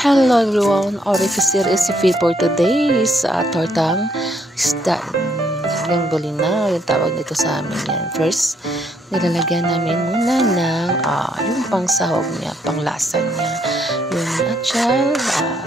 Hello everyone, our recipe for today is tortang isda. Yung bulina, yung tawag nito sa amin yan. First, nilalagyan namin muna ng yung pangsahog niya, panglasa niya. Yung achal,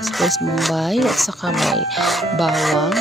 spice Mumbai, at saka may bawang.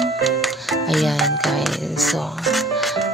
Ayan guys, so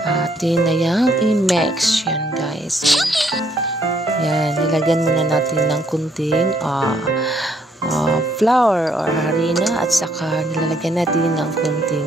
atin na yung i-mix yan guys. Yan, nilagyan muna natin ng kunting flour or harina at saka nilalagyan natin ng kunting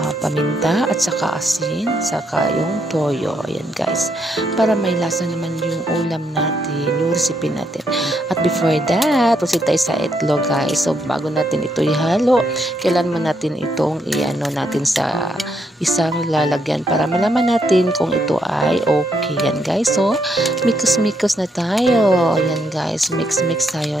paminta at saka asin, saka yung toyo. Ayan guys, para may lasa naman yung ulam natin, yung recipe natin. At before that, proceed tayo sa itlog guys. So bago natin ito ihalo, kailan mo natin itong i-ano natin sa isang lalagyan para malaman natin kung ito ay okay. Yan guys, so mix na tayo. Ayan guys, mix tayo,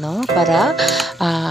no, para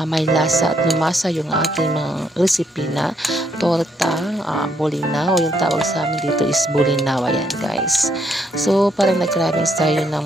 may lasa at lumasa yung ating mga recipe na tortang bulinaw. Yung tawag sa amin dito is bulinaw. Ayan guys, so parang nag-cravings tayo ng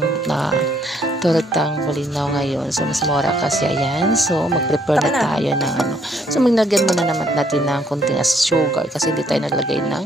tortang bulinaw ngayon. So mas mura kasi. Ayan, so mag-prepare na tayo ng ano. So maglagyan muna naman natin ng konting sugar kasi hindi tayo naglagay ng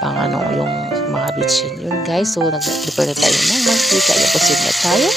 pang ano yung mga bitchin. Yun guys, so nag-prepare na tayo ng mantika. Ayan, proceed na tayo.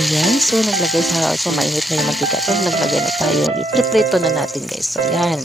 Ayan, so naglagay sa, so mainit na yung mantika. So naglagay na tayo. I-preprito na natin guys. So ayan,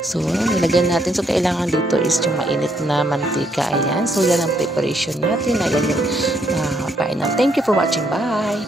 so nilagyan natin. So kailangan dito is yung mainit na mantika. Ayan, so yan ang preparation natin. Ayan yung painam. Thank you for watching. Bye!